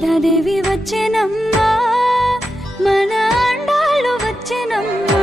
గోదాదేవి వచ్చెనమ్మా, మన అండాలు వచ్చెనమ్మా.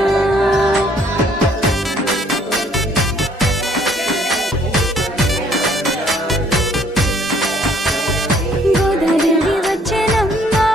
గోదాదేవి వచ్చెనమ్మా,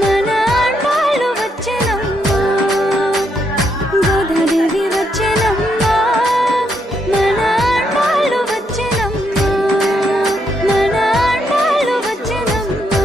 మన అండాలు వచ్చెనమ్మా. గోదాదేవి వచ్చెనమ్మా, మన అండాలు వచ్చెనమ్మా. మన అండాలు వచ్చెనమ్మా.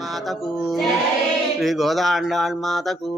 మాతకు శ్రీ గోదాండాళ్ మాతకు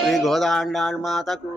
శ్రీ గోదాండాళ్ మాతకు